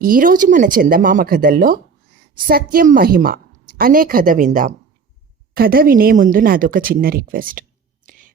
ఈరోజు మన చందమామ కథల్లో సత్యం మహిమ అనే కథ విందాం. కథ వినే ముందు నాదొక చిన్న రిక్వెస్ట్.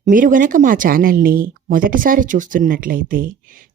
మీరు గనక మా ఛానల్ని మొదటిసారి చూస్తున్నట్లయితే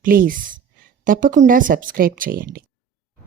ప్లీజ్ తప్పకుండా సబ్స్క్రైబ్ చేయండి.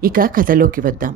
ఇక కథలోకి వద్దాం.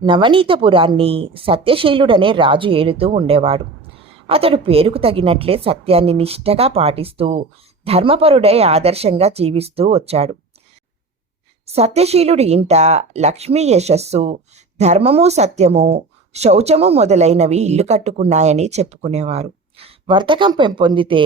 నవనీతపురాన్ని సత్యశీలుడనే రాజు ఏలుతూ ఉండేవాడు. అతడు పేరుకు తగినట్లే సత్యాన్ని నిష్ఠగా పాటిస్తూ ధర్మపరుడై ఆదర్శంగా జీవిస్తూ వచ్చాడు. సత్యశీలుడి ఇంట లక్ష్మీ యశస్సు, ధర్మము, సత్యము, శౌచము మొదలైనవి ఇల్లు కట్టుకున్నాయని చెప్పుకునేవారు. వర్తకం పెంపొందితే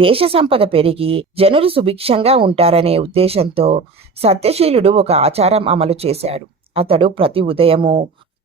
దేశ సంపద పెరిగి జనులు సుభిక్షంగా ఉంటారనే ఉద్దేశంతో సత్యశీలుడు ఒక ఆచారం అమలు చేశాడు. అతడు ప్రతి ఉదయము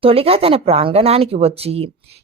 తొలిగా తన ప్రాంగణానికి వచ్చి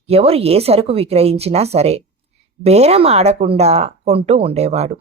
ఎవరు ఏ సరుకు విక్రయించినా సరే బేరం ఆడకుండా కొంటూ ఉండేవాడు.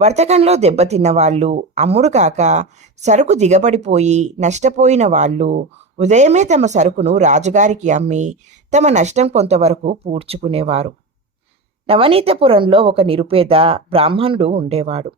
వర్తకంలో దెబ్బతిన్న వాళ్ళు, అమ్ముడు కాక సరుకు దిగబడిపోయి నష్టపోయిన వాళ్ళు ఉదయమే తమ సరుకును రాజుగారికి అమ్మి తమ నష్టం కొంతవరకు పూడ్చుకునేవారు. నవనీతపురంలో ఒక నిరుపేద బ్రాహ్మణుడు ఉండేవాడు.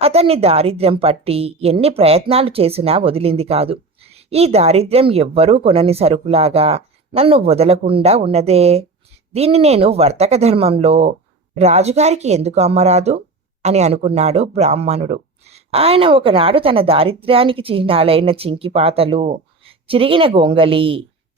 అతన్ని దారిద్ర్యం పట్టి ఎన్ని ప్రయత్నాలు చేసినా వదిలింది కాదు. ఈ దారిద్ర్యం ఎవ్వరూ కొనని సరుకులాగా నన్ను వదలకుండా ఉన్నదే, దీన్ని నేను వర్తక ధర్మంలో రాజుగారికి ఎందుకు అమ్మరాదు అని అనుకున్నాడు బ్రాహ్మణుడు. ఆయన ఒకనాడు తన దారిద్ర్యానికి చిహ్నాలైన చింకిపాతలు, చిరిగిన గొంగలి,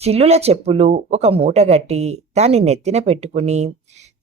చిల్లుల చెప్పులు ఒక మూటగట్టి దాన్ని నెత్తిన పెట్టుకుని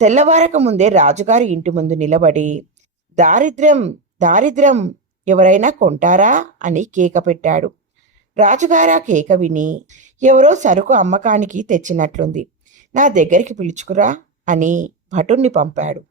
తెల్లవారక ముందే రాజుగారి ఇంటి ముందు నిలబడి దారిద్ర్యం దారిద్ర్యం ఎవరైనా కొంటారా అని కేక పెట్టాడు. రాజుగారు ఆ కేక విని ఎవరో సరుకు అమ్మకానికి తెచ్చినట్లుంది, నా దగ్గరికి పిలుచుకురా అని భటుణ్ణి పంపాడు.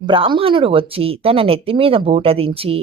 బ్రాహ్మణుడు వచ్చి తన నెత్తి మీద బూట దించి,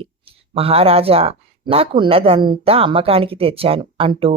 మహారాజా, నాకున్నదంతా అమ్మకానికి తెచ్చాను అంటూ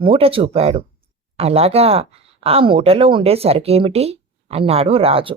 మూట చూపాడు. అలాగా, ఆ మూటలో ఉండే సరుకేమిటి అన్నాడు రాజు.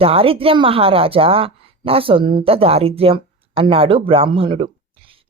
దారిద్ర్యం మహారాజా, నా సొంత దారిద్ర్యం అన్నాడు బ్రాహ్మణుడు.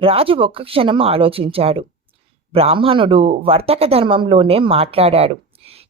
రాజు ఒక్క క్షణం ఆలోచించాడు. బ్రాహ్మణుడు వర్తక ధర్మంలోనే మాట్లాడాడు.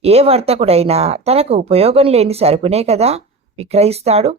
ఏ వర్తకుడైనా తనకు ఉపయోగం లేని సరుకునే కదా విక్రయిస్తాడు.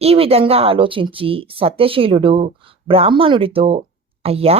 ఈ విధంగా ఆలోచించి సత్యశీలుడు బ్రాహ్మణుడితో, అయ్యా,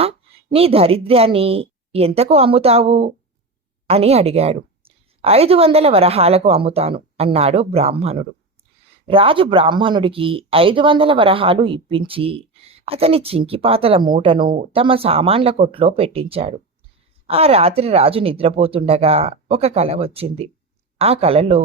నీ దరిద్ర్యాన్ని ఎంతకు అమ్ముతావు అని అడిగాడు. 500 వరహాలకు అమ్ముతాను అన్నాడు బ్రాహ్మణుడు. రాజు బ్రాహ్మణుడికి 500 వరహాలు ఇప్పించి అతని చింకిపాతల మూటను తమ సామాన్ల కొట్లో పెట్టించాడు. ఆ రాత్రి రాజు నిద్రపోతుండగా ఒక కల వచ్చింది. ఆ కలలో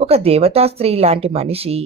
ఒక దేవతా స్త్రీ లాంటి మనిషి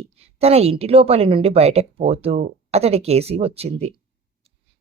తన ఇంటి లోపలి నుండి బయటకు పోతూ అతడి కేసి వచ్చింది.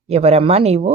ఎవరమ్మా నీవు?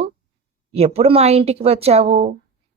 ఎప్పుడు మా ఇంటికి వచ్చావు?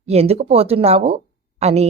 ఎందుకు పోతున్నావు అని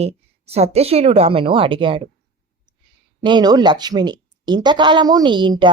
సత్యశీలుడు ఆమెను అడిగాడు. నేను లక్ష్మిని. ఇంతకాలము నీ ఇంట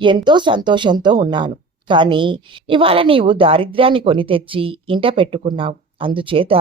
ఎంతో సంతోషంతో ఉన్నాను. కానీ ఇవాళ నీవు దారిద్ర్యాన్ని కొని తెచ్చి ఇంట పెట్టుకున్నావు. అందుచేత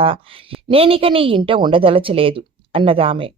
నేనిక నీ ఇంట ఉండదలచలేదు అన్నదామె.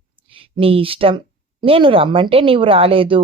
నీ ఇష్టం. నేను రమ్మంటే నీవు రాలేదు.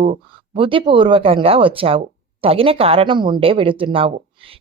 బుద్ధిపూర్వకంగా వచ్చావు. తగిన కారణం ఉండే వెడుతున్నావు.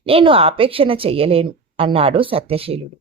నేను ఆపేక్షణ చెయ్యలేను అన్నాడు సత్యశీలుడు.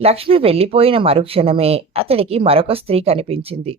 లక్ష్మి వెళ్ళిపోయిన మరుక్షణమే అతడికి మరొక స్త్రీ కనిపించింది.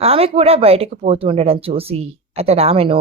ఆమె కూడా బయటకు పోతుండడం చూసి అతడు ఆమెను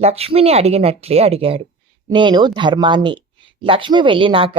లక్ష్మిని అడిగినట్లే అడిగాడు. నేను ధర్మాన్ని. లక్ష్మి వెళ్ళినాక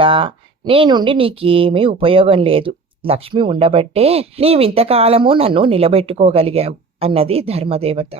నేనుండి నీకేమీ ఉపయోగం లేదు. లక్ష్మి ఉండబట్టే నీవింతకాలము నన్ను నిలబెట్టుకోగలిగావు అన్నది ధర్మదేవత.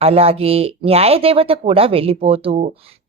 అలాగే న్యాయదేవత కూడా వెళ్ళిపోతూ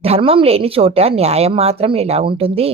ధర్మం లేని చోట న్యాయం మాత్రం ఎలా ఉంటుంది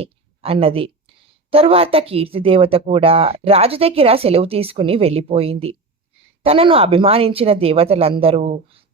అన్నది. తరువాత కీర్తిదేవత కూడా రాజు దగ్గర సెలవు తీసుకుని వెళ్ళిపోయింది. తనను అభిమానించిన దేవతలందరూ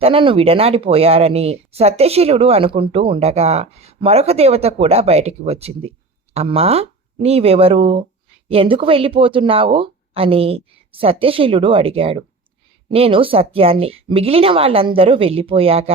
తనను విడనాడిపోయారని సత్యశీలుడు అనుకుంటూ ఉండగా మరొక దేవత కూడా బయటికి వచ్చింది. అమ్మా, నీవెవరు? ఎందుకు వెళ్ళిపోతున్నావు అని సత్యశీలుడు అడిగాడు. నేను సత్యాన్ని. మిగిలిన వాళ్ళందరూ వెళ్ళిపోయాక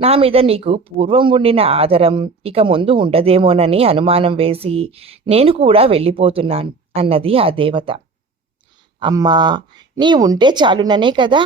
నా మీద నీకు పూర్వం ఉండిన ఆదరం ఇక ముందు ఉండదేమోనని అనుమానం వేసి నేను కూడా వెళ్ళిపోతున్నాను అన్నది ఆ దేవత. అమ్మా, నీ ఉంటే చాలుననే కదా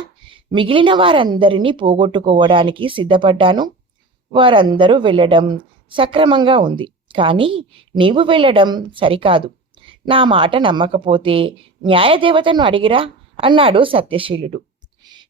మిగిలిన వారందరినీ పోగొట్టుకోవడానికి సిద్ధపడ్డాను. వారందరూ వెళ్ళడం సక్రమంగా ఉంది, కానీ నీవు వెళ్ళడం సరికాదు. నా మాట నమ్మకపోతే న్యాయదేవతను అడిగిరా అన్నాడు సత్యశీలుడు.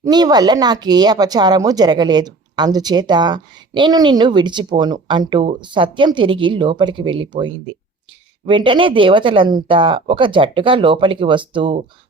నీ వల్ల నాకే అపచారము జరగలేదు, అందుచేత నేను నిన్ను విడిచిపోను అంటూ సత్యం తిరిగి లోపలికి వెళ్ళిపోయింది. వెంటనే దేవతలంతా ఒక జట్టుగా లోపలికి వస్తూ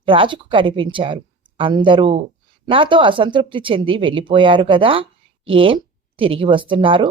రాజుకు కనిపించారు. అందరూ నాతో అసంతృప్తి చెంది వెళ్ళిపోయారు కదా, ఏం తిరిగి వస్తున్నారు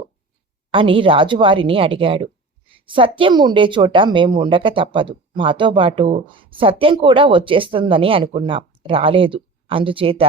అని రాజు వారిని అడిగాడు. సత్యం ఉండే చోట మేము ఉండక తప్పదు. మాతో పాటు సత్యం కూడా వచ్చేస్తుందని అనుకున్నాం, రాలేదు. అందుచేత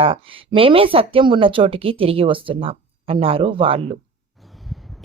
మేమే సత్యం ఉన్న చోటికి తిరిగి వస్తున్నాం అన్నారు వాళ్ళు.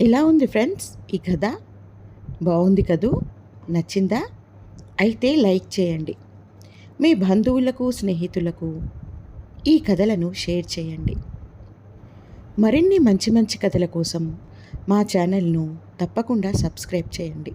ఎలా ఉంది ఫ్రెండ్స్ ఈ కథ? బాగుంది కదూ? నచ్చిందా? అయితే లైక్ చేయండి. మీ బంధువులకు, స్నేహితులకు ఈ కథలను షేర్ చేయండి. మరిన్ని మంచి మంచి కథల కోసం మా ఛానల్ను తప్పకుండా సబ్స్క్రైబ్ చేయండి.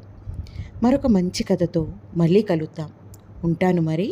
మరొక మంచి కథతో మళ్ళీ కలుద్దాం. ఉంటాను మరి.